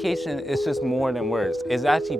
Communication is just more than words. It's actually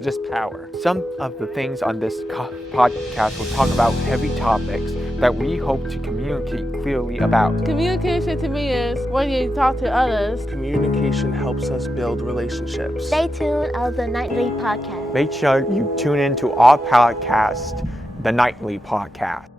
just power. Some of the things on this podcast will talk about heavy topics that we hope to communicate clearly about. Communication to me is when you talk to others. Communication helps us build relationships. Stay tuned of the Nightly Podcast. Make sure you tune in to our podcast, the Nightly Podcast.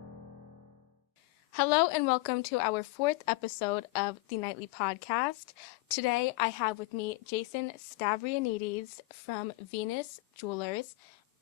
Hello and welcome to our fourth episode of the Nightly Podcast. Today I have with me Jason Stavrianidis from Venus Jewelers.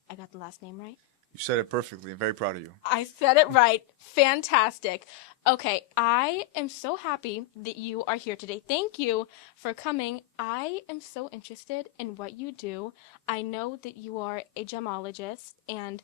I got the last name right? You said it perfectly. I'm very proud of you. I said it right. Fantastic. Okay, I am so happy that you are here today. Thank you for coming. I am so interested in what you do. I know that you are a gemologist, and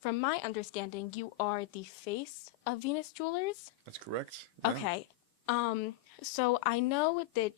from my understanding, you are the face of Venus Jewelers? That's correct. Yeah. Okay. So I know that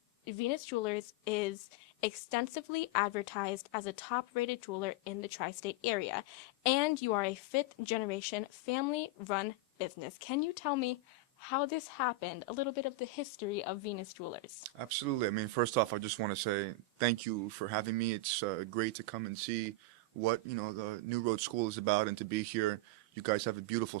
Venus Jewelers is extensively advertised as a top-rated jeweler in the tri-state area, and you are a fifth-generation family-run business. Can you tell me how this happened, a little bit of the history of Venus Jewelers? Absolutely. I mean, first off, I just want to say thank you for having me. It's great to come and see what, the New Road School is about and to be here. You guys have a beautiful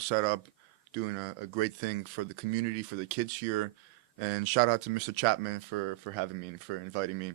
setup, doing a great thing for the community, for the kids here. And shout out to Mr. Chapman for having me and for inviting me.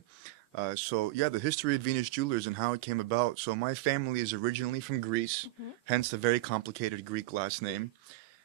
The history of Venus Jewelers and how it came about. So my family is originally from Greece, hence the very complicated Greek last name.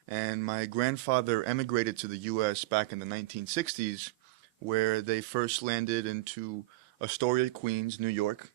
And my grandfather emigrated to the U.S. back in the 1960s, where they first landed into Astoria, Queens, New York.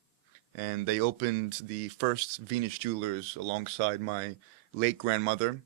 And they opened the first Venus Jewelers alongside my late grandmother.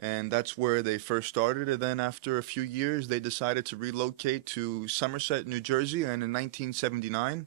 And that's where they first started. And then after a few years, they decided to relocate to Somerset, New Jersey. And in 1979,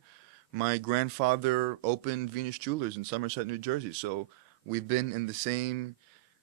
my grandfather opened Venus Jewelers in Somerset, New Jersey. So we've been in the same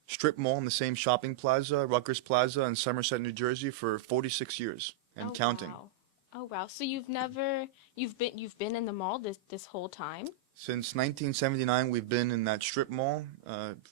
strip mall, in the same shopping plaza, Rutgers Plaza in Somerset, New Jersey for 46 years and counting. Wow. Oh wow! So you've been in the mall this whole time? Since 1979, we've been in that strip mall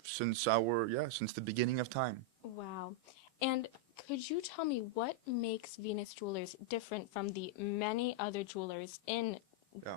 since the beginning of time. Wow! And could you tell me what makes Venus Jewelers different from the many other jewelers in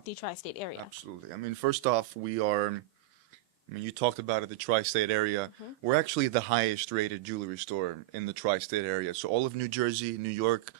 the tri-state area? Absolutely. I mean, first off, you talked about it, the tri-state area. We're actually the highest rated jewelry store in the tri-state area. So all of New Jersey, New York,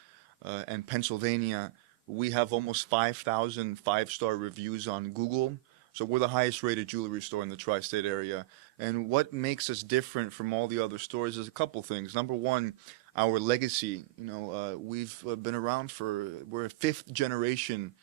and Pennsylvania, we have almost 5,000 five-star reviews on Google. So we're the highest rated jewelry store in the tri-state area. And what makes us different from all the other stores is a couple things. Number one, our legacy. We've been around we're a fifth generation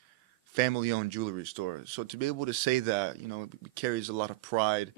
family-owned jewelry store. So to be able to say that, it carries a lot of pride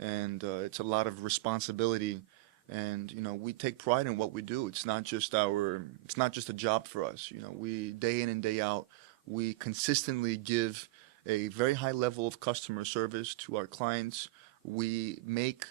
and it's a lot of responsibility. And we take pride in what we do. It's not just a job for us. We day in and day out, we consistently give a very high level of customer service to our clients. We make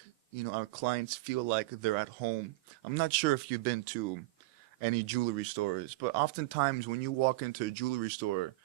our clients feel like they're at home. I'm not sure if you've been to any jewelry stores, but oftentimes when you walk into a jewelry store,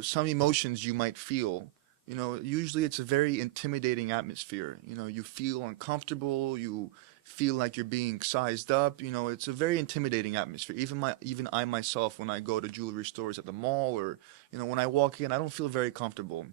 some emotions you might feel. Usually it's a very intimidating atmosphere. You feel uncomfortable. You feel like you're being sized up. It's a very intimidating atmosphere. Even I myself, when I go to jewelry stores at the mall or, when I walk in, I don't feel very comfortable.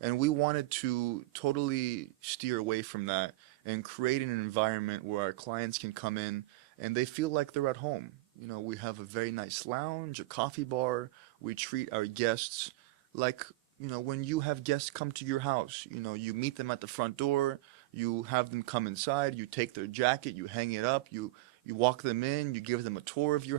And we wanted to totally steer away from that and create an environment where our clients can come in and they feel like they're at home. We have a very nice lounge, a coffee bar. We treat our guests like, when you have guests come to your house, you meet them at the front door. You have them come inside, you take their jacket, you hang it up, you walk them in, you give them a tour of your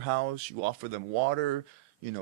house, you offer them water,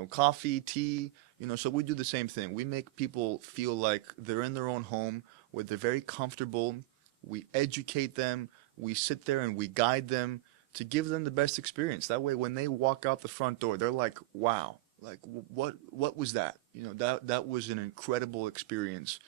coffee, tea, so we do the same thing. We make people feel like they're in their own home, where they're very comfortable. We educate them, we sit there and we guide them to give them the best experience. That way, when they walk out the front door, they're like, wow, like what was that? That was an incredible experience.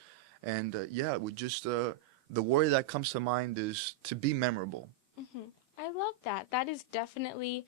And we just... the word that comes to mind is to be memorable. I love that. That is definitely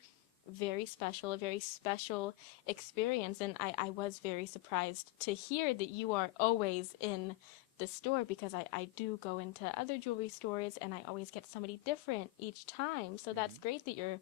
very special, a very special experience. And I was very surprised to hear that you are always in the store, because I do go into other jewelry stores and I always get somebody different each time. So that's great that you're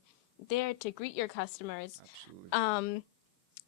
there to greet your customers. Absolutely.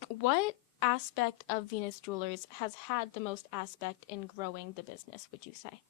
What aspect of Venus Jewelers has had the most aspect in growing the business, would you say?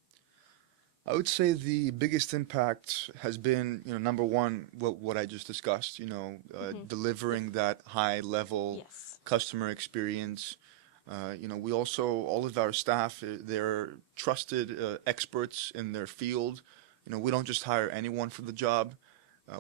I would say the biggest impact has been, number one, what I just discussed, delivering that high level Yes. customer experience. We also, all of our staff, they're trusted experts in their field. We don't just hire anyone for the job.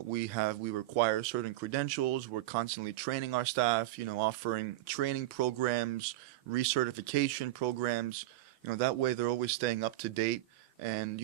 We require certain credentials. We're constantly training our staff, offering training programs, recertification programs. That way they're always staying up to date. And,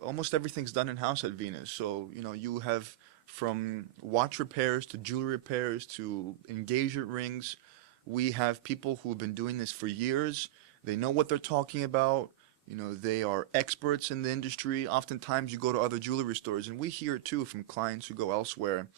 almost everything's done in-house at Venus. So, you have from watch repairs to jewelry repairs to engagement rings. We have people who have been doing this for years. They know what they're talking about. They are experts in the industry. Oftentimes you go to other jewelry stores, and we hear too from clients who go elsewhere.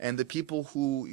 And the people who,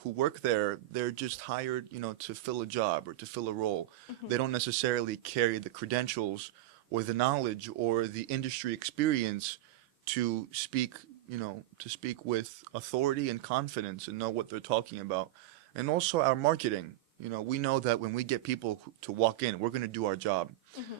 who work there, they're just hired, to fill a job or to fill a role. They don't necessarily carry the credentials or the knowledge or the industry experience to speak, to speak with authority and confidence and know what they're talking about. And also our marketing. We know that when we get people to walk in, we're going to do our job.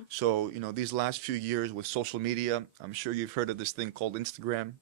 So, these last few years with social media, I'm sure you've heard of this thing called Instagram,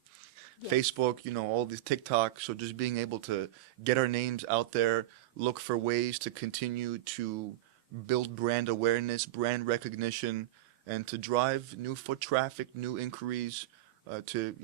Yes. Facebook, all these TikTok. So just being able to get our names out there, look for ways to continue to build brand awareness, brand recognition, and to drive new foot traffic, new inquiries, to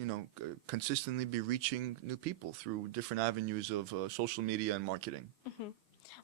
consistently be reaching new people through different avenues of social media and marketing.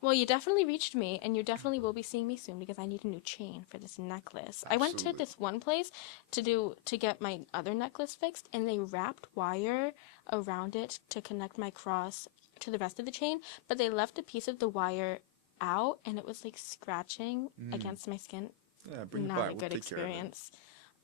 Well, you definitely reached me, and you definitely will be seeing me soon because I need a new chain for this necklace. I went to Absolutely. this one place to get my other necklace fixed, and they wrapped wire around it to connect my cross to the rest of the chain, but they left a piece of the wire out, and it was like scratching against my skin. Yeah, bring it Not by. a We'll good take care of it. experience.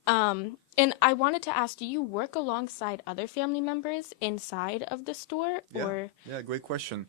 And I wanted to ask, do you work alongside other family members inside of the store, or? Yeah, great question.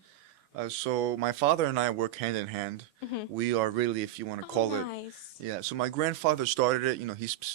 So my father and I work hand in hand. We are really, if you want to call it, Nice. yeah. So my grandfather started it.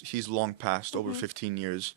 He's long passed, over 15 years,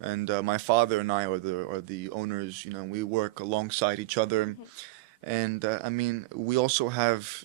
and my father and I are the owners. We work alongside each other, and we also have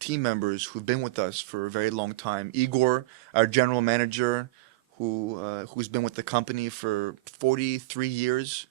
team members who've been with us for a very long time. Igor, our general manager, who's been with the company for 43 years.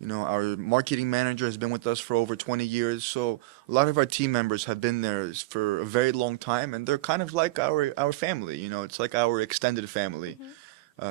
Our marketing manager has been with us for over 20 years. So a lot of our team members have been there for a very long time, and they're kind of like our family. It's like our extended family.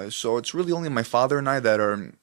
So it's really only my father and I that are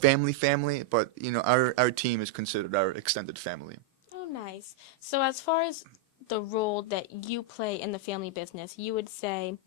family, but our team is considered our extended family. Oh, nice. So as far as the role that you play in the family business, you would say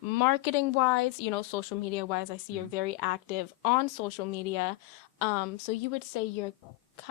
marketing wise, social media wise, I see you're very active on social media. So you would say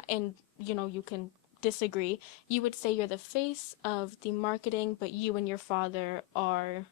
and you can disagree, you would say you're the face of the marketing, but you and your father are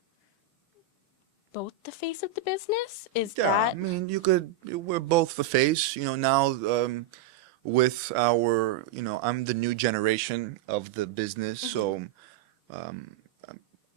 both the face of the business? Is Yeah, that? we're both the face. Now with our, I'm the new generation of the business. So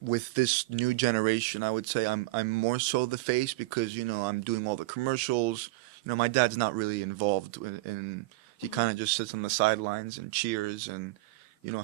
with this new generation, I would say I'm more so the face because, I'm doing all the commercials. My dad's not really involved in he kind of just sits on the sidelines and cheers and,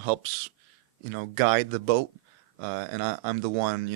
helps, guide the boat. And I'm the one,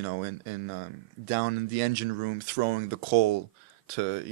down in the engine room throwing the coal to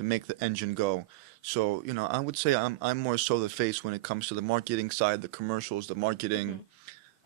make the engine go. So, I would say I'm more so the face when it comes to the marketing side, the commercials, the marketing.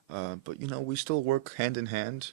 But we still work hand in hand,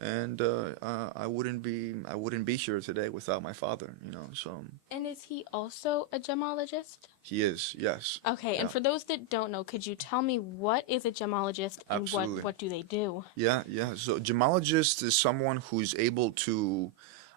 and I wouldn't be here today without my father. So And is he also a gemologist? he is, yes. Okay, and Yeah. for those that don't know, could you tell me what is a gemologist and Absolutely. what do they do? Yeah. So gemologist is someone who's able to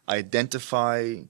identify,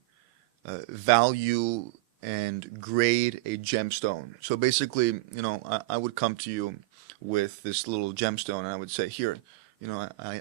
value, and grade a gemstone. So basically, I would come to you with this little gemstone, and I would say, here,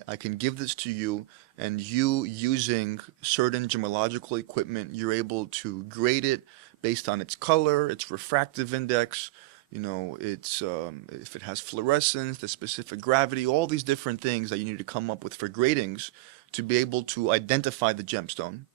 I can give this to you, and you using certain gemological equipment, you're able to grade it based on its color, its refractive index, its if it has fluorescence, the specific gravity, all these different things that you need to come up with for gradings to be able to identify the gemstone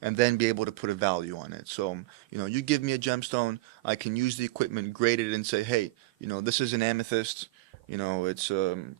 and then be able to put a value on it. So, you give me a gemstone, I can use the equipment, grade it, and say, hey, this is an amethyst. You know, it's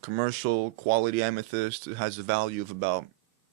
commercial quality amethyst. It has a value of about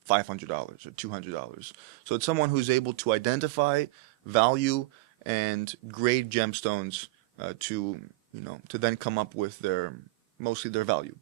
$500 or $200. So it's someone who's able to identify, value, and grade gemstones to, you know, to then come up with mostly their value.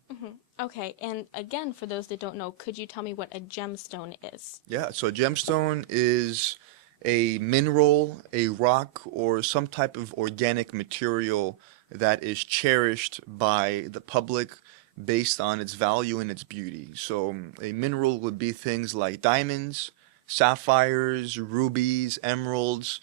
Okay, and again, for those that don't know, could you tell me what a gemstone is? Yeah, so a gemstone is a mineral, a rock, or some type of organic material that is cherished by the public based on its value and its beauty. So a mineral would be things like diamonds, sapphires, rubies, emeralds.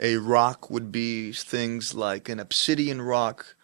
A rock would be things like an obsidian rock,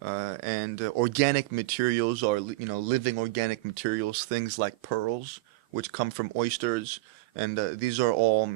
and organic materials are, you know, living organic materials, things like pearls, which come from oysters, and these are all,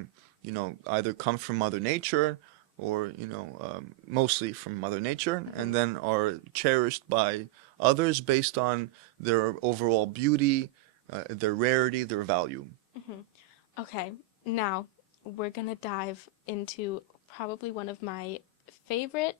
you know, either come from Mother Nature or, you know, mostly from Mother Nature, and then are cherished by others based on their overall beauty, their rarity, their value. Okay, now we're gonna dive into probably one of my favorite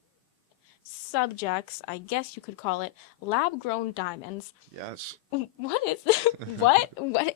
subjects, I guess you could call it, lab-grown diamonds. Yes. What is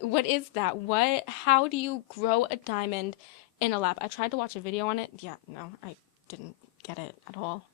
what is that? How do you grow a diamond in a lab? I tried to watch a video on it. Yeah, no, I didn't get it at all.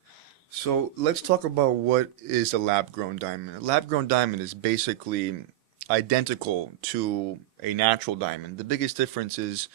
So let's talk about what is a lab-grown diamond. A lab-grown diamond is basically identical to a natural diamond. The biggest difference is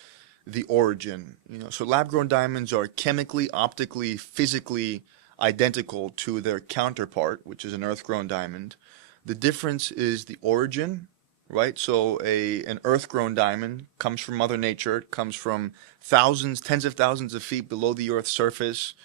the origin. You know, so lab-grown diamonds are chemically, optically, physically identical to their counterpart, which is an earth-grown diamond. The difference is the origin, right? So an earth-grown diamond comes from Mother Nature. It comes from thousands, tens of thousands of feet below the Earth's surface,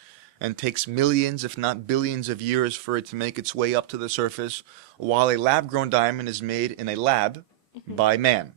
and takes millions, if not billions of years for it to make its way up to the surface, while a lab-grown diamond is made in a lab by man.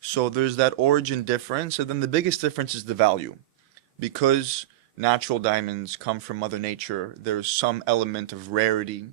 So there's that origin difference, and then the biggest difference is the value. Because natural diamonds come from Mother Nature, there's some element of rarity,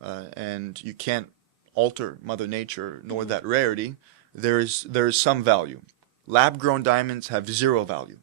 and you can't alter Mother Nature nor that rarity. There is some value. Lab-grown diamonds have zero value.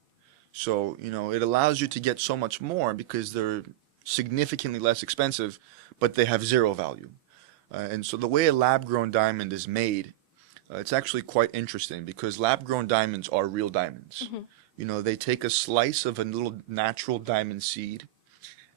So, you know, it allows you to get so much more because they're significantly less expensive, but they have zero value. And so the way a lab-grown diamond is made, it's actually quite interesting because lab-grown diamonds are real diamonds. You know, they take a slice of a little natural diamond seed,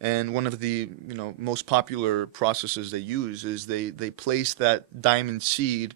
and one of the, you know, most popular processes they use is they place that diamond seed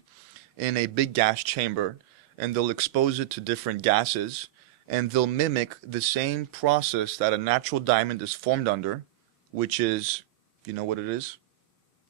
in a big gas chamber, and they'll expose it to different gases, and they'll mimic the same process that a natural diamond is formed under, which is, you know what it is?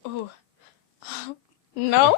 Oh, no.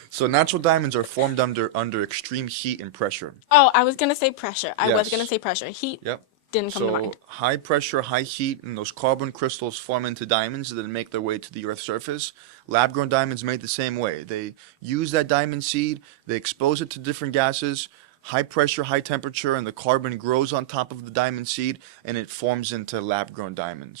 So natural diamonds are formed under extreme heat and pressure. Oh, I was gonna say pressure. I was Yes. gonna say pressure. Heat Yep. didn't come to mind. So high pressure, high heat, and those carbon crystals form into diamonds that make their way to the Earth's surface. Lab-grown diamonds made the same way. They use that diamond seed, they expose it to different gases, high pressure, high temperature, and the carbon grows on top of the diamond seed, and it forms into lab-grown diamonds.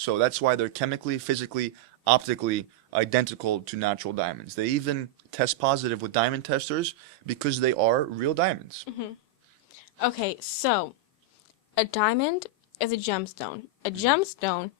So that's why they're chemically, physically, optically identical to natural diamonds. They even test positive with diamond testers because they are real diamonds. Okay, so a diamond is a gemstone. A gemstone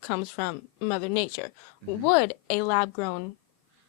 comes from Mother Nature. Would a lab-grown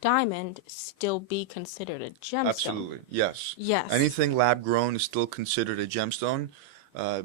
diamond still be considered a gemstone? Absolutely, yes. Yes. Anything lab-grown is still considered a gemstone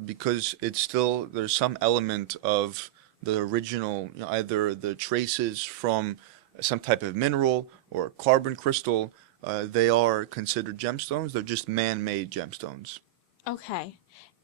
because it's still, there's some element of the original, you know, either the traces from some type of mineral or carbon crystal. They are considered gemstones. They're just man-made gemstones. Okay.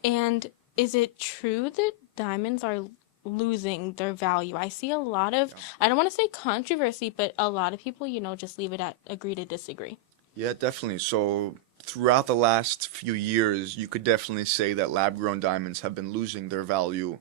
And is it true that diamonds are losing their value? I see a lot of, I don't want to say controversy, but a lot of people, you know, just leave it at agree to disagree. Yeah, definitely. So throughout the last few years, you could definitely say that lab-grown diamonds have been losing their value.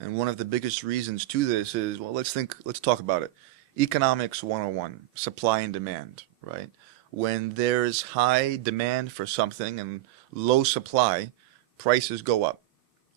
And one of the biggest reasons to this is, well, let's talk about it. Economics 101, supply and demand, right? When there's high demand for something and low supply, prices go up.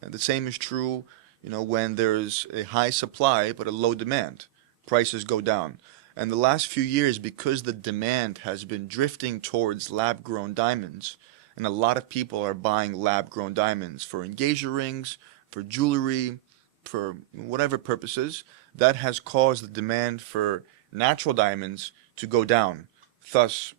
And the same is true, you know, when there's a high supply but a low demand, prices go down. And the last few years, because the demand has been drifting towards lab-grown diamonds, and a lot of people are buying lab-grown diamonds for engagement rings, for jewelry, for whatever purposes, that has caused the demand for natural diamonds to go down, thus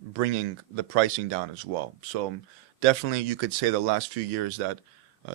bringing the pricing down as well. So definitely you could say the last few years that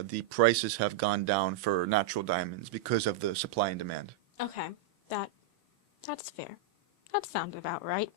the prices have gone down for natural diamonds because of the supply and demand. Okay, that's fair. That sounds about right.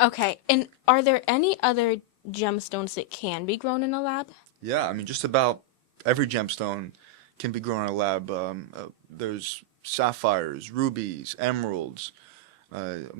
Okay, and are there any other gemstones that can be grown in a lab? Yeah, I mean, just about every gemstone can be grown in a lab. There's sapphires, rubies, emeralds.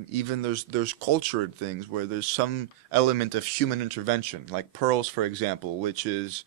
Even there's cultured things where there's some element of human intervention, like pearls, for example, which is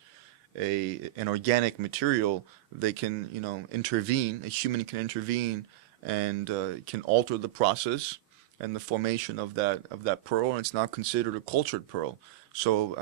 an organic material. They can intervene. A human can intervene and can alter the process and the formation of that pearl, and it's not considered a cultured pearl. So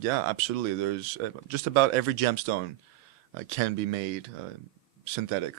yeah, absolutely. There's just about every gemstone can be made synthetic.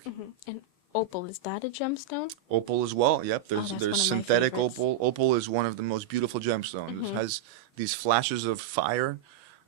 And opal, is that a gemstone? Opal as well. Yep. That's one There's of my synthetic favorites. opal. Opal is one of the most beautiful gemstones. It has these flashes of fire,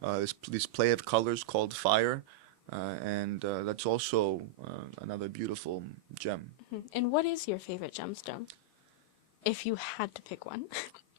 this play of colors called fire, and that's also another beautiful gem. And what is your favorite gemstone? If you had to pick one.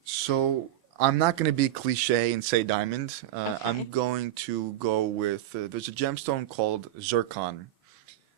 So I'm not going to be cliche and say diamond. Okay. I'm going to go with, there's a gemstone called zircon.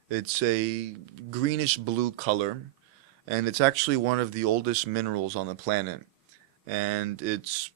It's a greenish blue color, and it's actually one of the oldest minerals on the planet. And it's,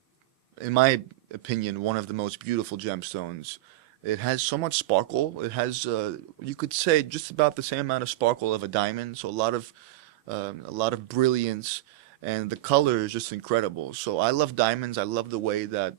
in my opinion, one of the most beautiful gemstones. It has so much sparkle. It has, you could say, just about the same amount of sparkle of a diamond. So a lot of brilliance. And the color is just incredible. So I love diamonds. I love the way that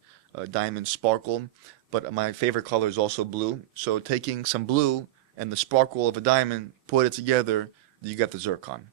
diamonds sparkle. But my favorite color is also blue. So taking some blue and the sparkle of a diamond, put it together, you get the zircon.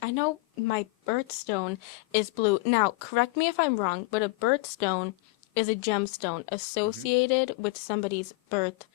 I know my birthstone is blue. Now, correct me if I'm wrong, but a birthstone is a gemstone associated with somebody's birth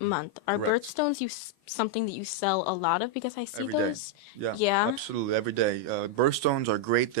month. Are Correct. birthstones something that you sell a lot of? Because I see Every day. those. Yeah, Yeah. absolutely, every day. Birthstones are great.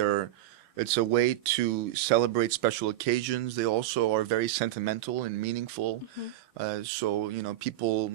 It's a way to celebrate special occasions. They also are very sentimental and meaningful. So, people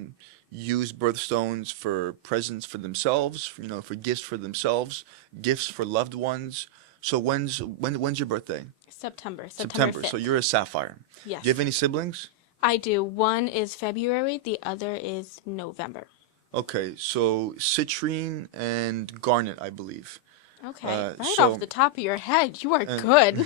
use birthstones for presents for themselves, for gifts for themselves, gifts for loved ones. So when's your birthday? September 5th. So you're a sapphire. Yes. Do you have any siblings? I do. One is February, the other is November. Okay, so citrine and garnet, I believe. Okay, right so- off the top of your head, you are good.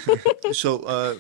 So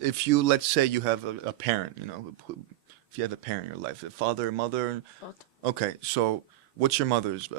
if you, let's say you have a parent, if you have a parent in your life, a father, mother. Both. Okay, so what's your mother's?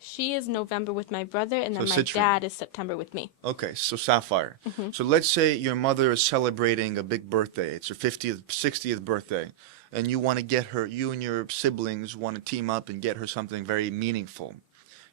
She is November with my brother, and then So my citrine. dad is September with me. Okay, so sapphire. So let's say your mother is celebrating a big birthday. It's her 50th, 60th birthday. And you want to get her, you and your siblings want to team up and get her something very meaningful.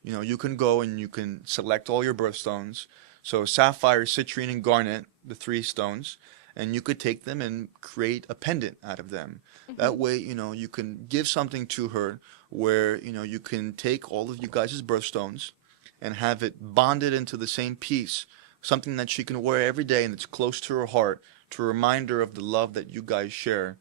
You can go and you can select all your birthstones. So sapphire, citrine, and garnet, the three stones. And you could take them and create a pendant out of them. That way, you can give something to her where, you can take all of you guys' birthstones and have it bonded into the same piece, something that she can wear every day and it's close to her heart to remind her of the love that you guys share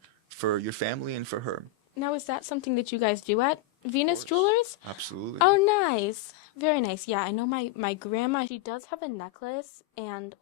for your family and for her. Now, is that something that you guys do at Venus Jewelers? Absolutely. Oh, nice. Very nice. Yeah, I know my grandma, she does have a necklace, and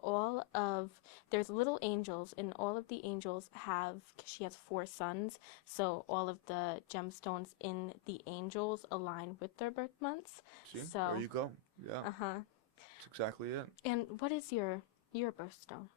there's little angels, and all of the angels cause she has 4 sons, so all of the gemstones in the angels align with their birth months. See, So, there you go. Yeah, uh-huh. that's exactly it. And what is your birthstone?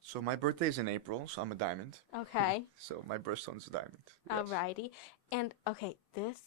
So my birthday's in April, so I'm a diamond. Okay. So my birthstone's a diamond. Yes. Alrighty. And okay, this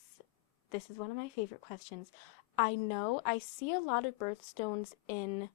is one of my favorite questions. I know I see a lot of birthstones in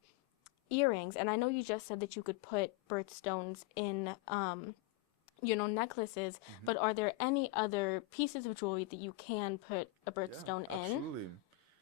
earrings, and I know you just said that you could put birthstones in necklaces, but are there any other pieces of jewelry that you can put a birthstone in? Absolutely.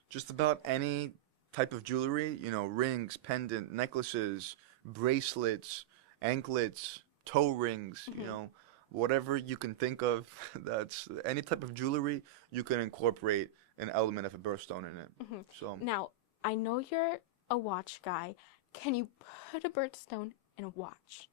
Just about any type of jewelry, rings, pendant, necklaces, bracelets, anklets, toe rings, whatever you can think of, that's any type of jewelry, you can incorporate an element of a birthstone in it. So Now, I know you're a watch guy. Can you put a birthstone in a watch?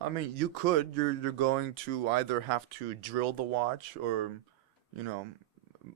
I mean, you could. You're going to either have to drill the watch or,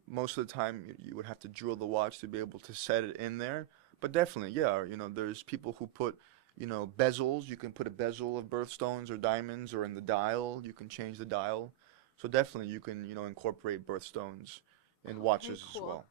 most of the time you would have to drill the watch to be able to set it in there. But definitely, yeah, there's people who put, bezels. You can put a bezel of birthstones or diamonds, or in the dial, you can change the dial. So definitely you can, incorporate birthstones in Oh, watches very as cool. well.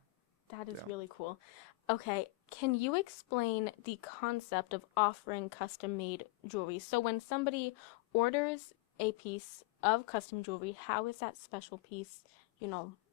That is Yeah. really cool. Okay, can you explain the concept of offering custom-made jewelry? So when somebody orders a piece of custom jewelry, how is that special piece,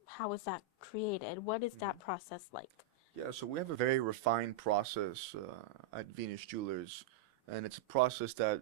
how is that created? What is that process like? Yeah, so we have a very refined process at Venus Jewelers, and it's a process that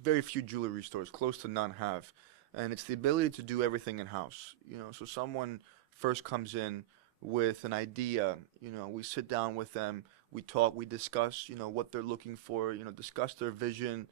very few jewelry stores, close to none, have. And it's the ability to do everything in-house. So someone first comes in with an idea, we sit down with them, we talk, we discuss, what they're looking for, discuss their vision,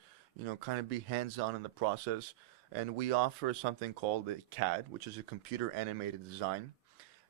kind of be hands-on in the process. And we offer something called a CAD, which is a computer animated design,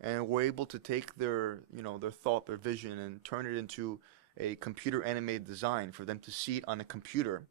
and we're able to take their thought, their vision, and turn it into a computer animated design for them to see it on a computer,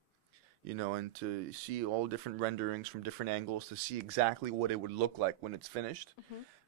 and to see all different renderings from different angles to see exactly what it would look like when it's finished.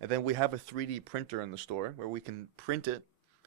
And then we have a 3D printer in the store where we can print it.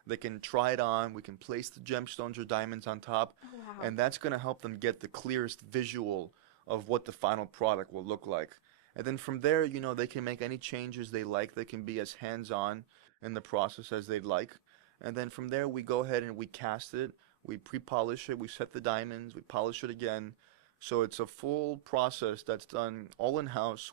They can try it on. We can place the gemstones or diamonds on top, Oh, wow. and that's going to help them get the clearest visual of what the final product will look like. And then from there, they can make any changes they like. They can be as hands-on in the process as they'd like. And then from there, we go ahead and we cast it. We pre-polish it. We set the diamonds. We polish it again. So it's a full process that's done all in-house.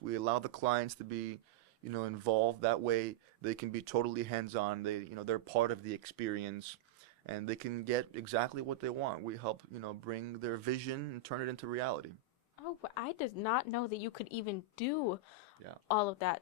We allow the clients to be, involved. That way, they can be totally hands-on. They're part of the experience, and they can get exactly what they want. We help, bring their vision and turn it into reality. Oh, I did not know that you could even do Yeah. all of that.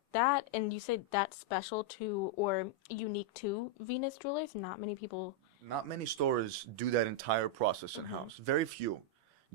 And you said that's special to or unique to Venus Jewelers. Not many people. Not many stores do that entire process in-house. Very few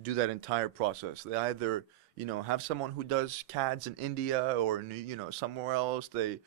do that entire process. They either, have someone who does CADs in India or, somewhere else. They,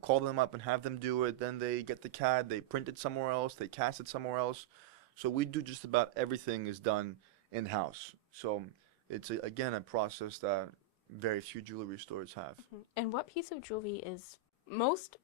call them up and have them do it. Then they get the CAD, they print it somewhere else, they cast it somewhere else. So we do just about everything is done in-house. So it's, again, a process that very few jewelry stores have. And what piece of jewelry is most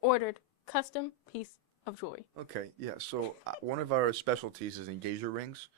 ordered custom piece of jewelry? Okay, yeah. So one of our specialties is engagement rings.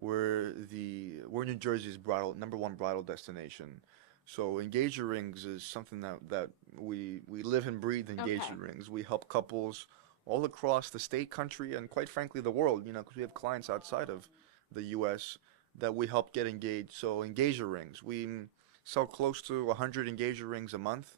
We're New Jersey's #1 bridal destination. So engagement rings is something that we live and breathe. Engagement rings. We help couples all across the state, country, and quite frankly the world. Because we have clients outside of the U.S. that we help get engaged. So engagement rings. We sell close to 100 engagement rings a month,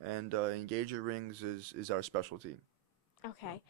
and engagement rings is our specialty. Okay.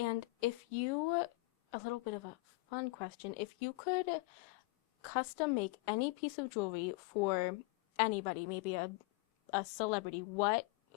And a little bit of a fun question, if you could custom make any piece of jewelry for anybody, maybe a celebrity,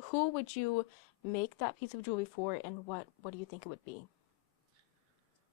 who would you make that piece of jewelry for, and what do you think it would be?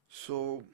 So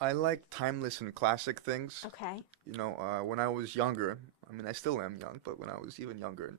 I like timeless and classic things. Okay. When I was younger, I still am young, but when I was even younger,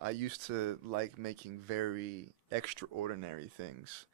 I used to like making very extraordinary things.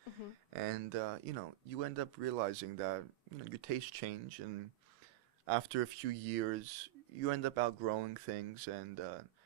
And, you end up realizing that, your tastes change, and after a few years, you end up outgrowing things, and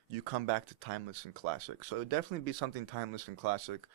you come back to timeless and classic. So it would definitely be something timeless and classic.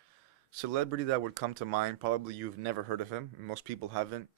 Celebrity that would come to mind, probably you've never heard of him. Most people haven't.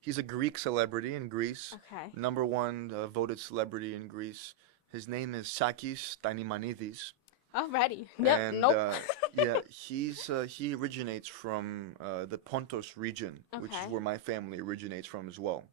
He's a Greek celebrity in Greece. Okay. #1 voted celebrity in Greece. His name is Sakis Stavrianidis. Alrighty. Yep. And Nope. yeah, he originates from the Pontos region, which is Okay. where my family originates from as well.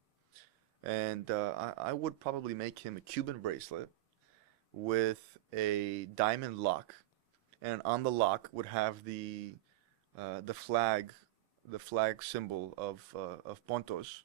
And I would probably make him a Cuban bracelet with a diamond lock, and on the lock would have the flag symbol of Pontos,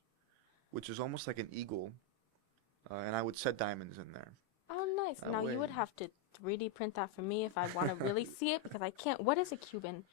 which is almost like an eagle, and I would set diamonds in there. Oh, nice. That Now you would way- have to 3D print that for me if I want to really see it, because I can't. What is a Cuban?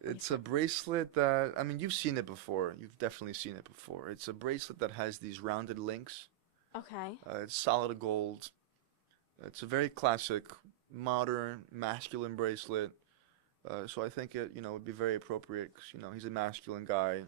It's a bracelet that, you've seen it before. You've definitely seen it before. It's a bracelet that has these rounded links. Okay. It's solid gold. It's a very classic, modern, masculine bracelet. So I think it, would be very appropriate because, he's a masculine guy,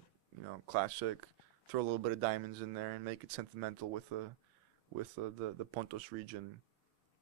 classic. Throw a little bit of diamonds in there and make it sentimental with the Pontos region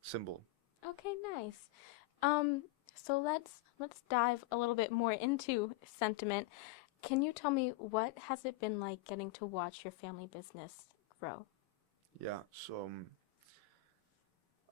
symbol. Okay, nice. So let's dive a little bit more into sentiment. Can you tell me what has it been like getting to watch your family business grow? Yeah, so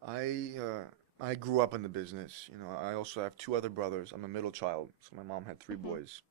I grew up in the business. You know, I also have two other brothers. I'm a middle child, so my mom had three boys.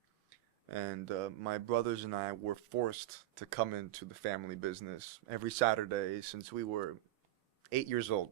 And my brothers and I were forced to come into the family business every Saturday since we were 8 years old.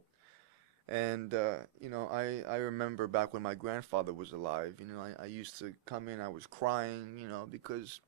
And you know, I remember back when my grandfather was alive, you know, I used to come in, I was crying, you know, because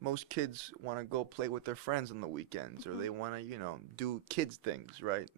most kids want to go play with their friends on the weekends, or they want to, you know, do kids things, right?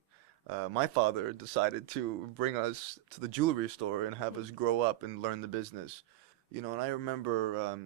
My father decided to bring us to the jewelry store and have us grow up and learn the business. You know, and I remember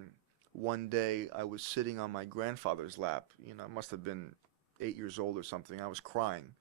one day I was sitting on my grandfather's lap. You know, I must have been 8 years old or something. I was crying,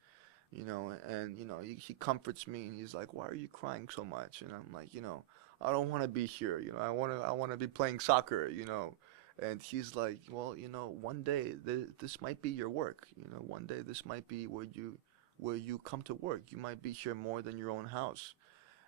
you know, and, you know, he comforts me and he's like, "Why are you crying so much?" And I'm like, "You know, I don't want to be here. You know, I want to be playing soccer, you know." And he's like, "Well, you know, one day this might be your work. You know, one day this might be where you come to work. You might be here more than your own house."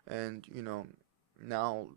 And, you know, now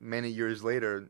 many years later,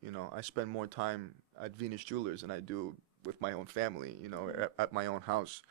you know, I spend more time at Venus Jewelers than I do with my own family, you know, at my own house.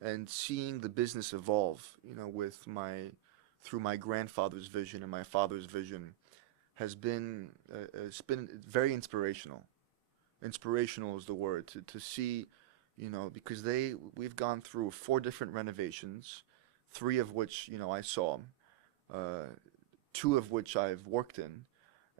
And seeing the business evolve, you know, through my grandfather's vision and my father's vision has been, it's been very inspirational. Inspirational is the word to see, you know, because we've gone through 4 different renovations, 3 of which, you know, I saw, 2 of which I've worked in,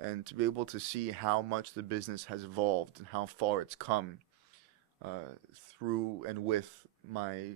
and to be able to see how much the business has evolved and how far it's come through and with my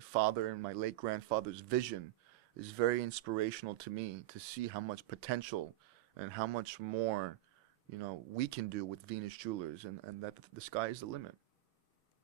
father and my late grandfather's vision is very inspirational to me, to see how much potential and how much more, you know, we can do with Venus Jewelers, and that the sky is the limit.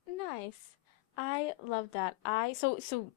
Nice. I love that. So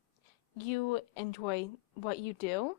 you enjoy what you do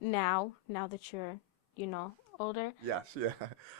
now that you're, you know, older? Yes, yeah.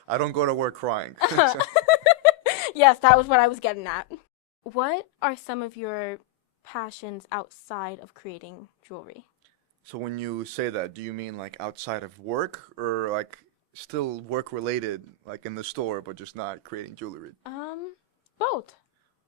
I don't go to work crying. Yes, that was what I was getting at. What are some of your passions outside of creating jewelry? So when you say that, do you mean like outside of work, or like still work related, like in the store, but just not creating jewelry? Both.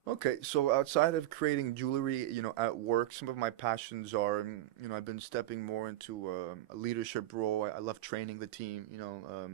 Okay, so outside of creating jewelry, you know, at work, some of my passions are, you know, I've been stepping more into a leadership role. I love training the team, you know,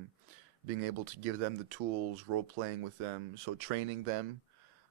being able to give them the tools, role playing with them, so training them.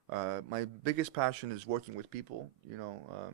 My biggest passion is working with people, you know,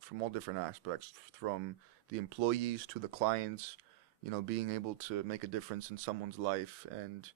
from all different aspects, from the employees to the clients, you know, being able to make a difference in someone's life and,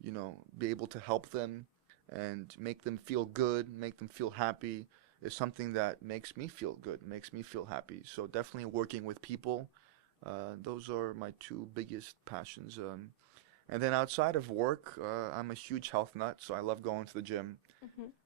you know, be able to help them and make them feel good, make them feel happy is something that makes me feel good, makes me feel happy. So definitely working with people, those are my 2 biggest passions. And then outside of work, I'm a huge health nut, so I love going to the gym.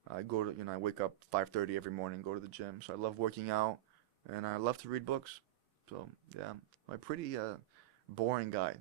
I go to, you know, I wake up 5:30 every morning, go to the gym. So I love working out, and I love to read books. So yeah, I'm a pretty boring guy.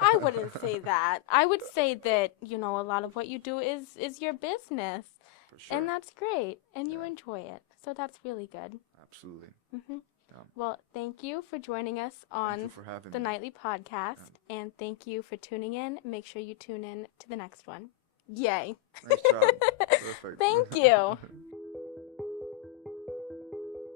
I wouldn't say that. I would say that, you know, a lot of what you do is your business. For sure. And that's great. And you Yeah. enjoy it. So that's really good. Absolutely. Yeah. Well, thank you for joining us Thank on you for having the me. Nightly Podcast. And thank you for tuning in. Make sure you tune in to the next one. Yay. Nice job. Perfect. Thank you.